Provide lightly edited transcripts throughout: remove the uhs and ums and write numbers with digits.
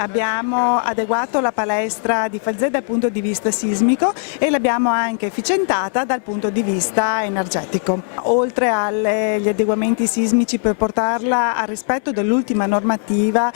abbiamo adeguato la palestra di Falzè dal punto di vista sismico e l'abbiamo anche efficientata dal punto di vista energetico. Oltre agli adeguamenti sismici per portarla al rispetto dell'ultima normativa,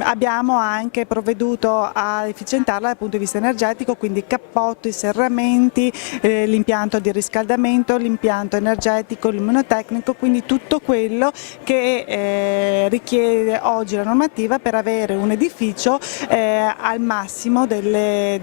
abbiamo anche provveduto a efficientarla dal punto di vista energetico, quindi cappotto, i serramenti, l'impianto di riscaldamento, l'impianto energetico, l'immunotecnico, quindi tutto quello che richiede oggi la normativa per avere un edificio al massimo del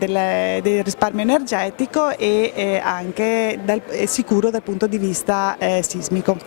risparmio energetico e anche sicuro dal punto di vista sismico.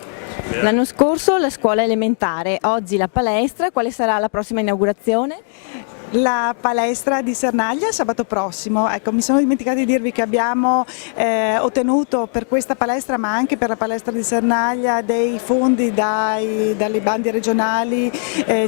L'anno scorso la scuola elementare, oggi la palestra, quale sarà la prossima inaugurazione? La palestra di Sernaglia sabato prossimo. Ecco, mi sono dimenticata di dirvi che abbiamo ottenuto per questa palestra, ma anche per la palestra di Sernaglia, dei fondi dalle bandi regionali,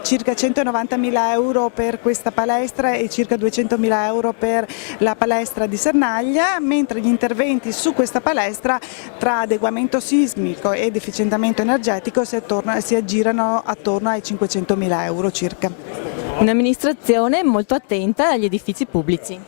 circa 190.000 euro per questa palestra e circa 200.000 euro per la palestra di Sernaglia, mentre gli interventi su questa palestra tra adeguamento sismico ed efficientamento energetico si aggirano attorno ai 500.000 euro circa. Un'amministrazione molto attenta agli edifici pubblici.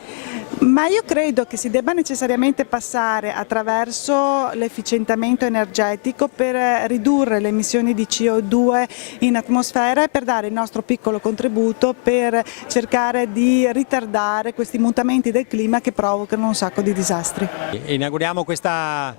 Ma io credo che si debba necessariamente passare attraverso l'efficientamento energetico per ridurre le emissioni di CO2 in atmosfera e per dare il nostro piccolo contributo per cercare di ritardare questi mutamenti del clima che provocano un sacco di disastri. Inauguriamo questa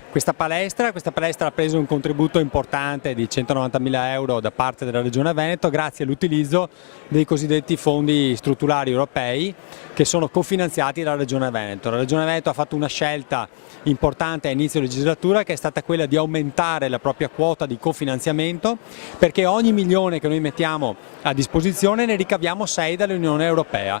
palestra ha preso un contributo importante di 190.000 euro da parte della Regione Veneto grazie all'utilizzo dei cosiddetti fondi strutturali europei che sono cofinanziati dalla Regione Veneto. La Regione Veneto ha fatto una scelta importante a inizio legislatura che è stata quella di aumentare la propria quota di cofinanziamento, perché ogni milione che noi mettiamo a disposizione ne ricaviamo 6 dall'Unione Europea.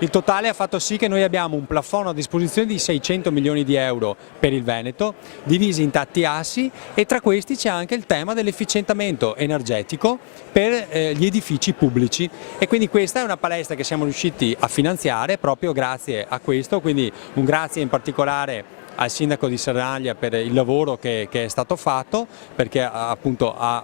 Il totale ha fatto sì che noi abbiamo un plafond a disposizione di 600 milioni di euro per il Veneto, divisi in tanti assi, e tra questi c'è anche il tema dell'efficientamento energetico per gli edifici pubblici, e quindi questa è una palestra che siamo riusciti a finanziare proprio grazie a questo, quindi un grazie in particolare al sindaco di Sernaglia per il lavoro che è stato fatto, perché appunto ha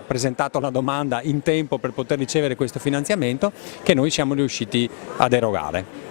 presentato la domanda in tempo per poter ricevere questo finanziamento che noi siamo riusciti ad erogare.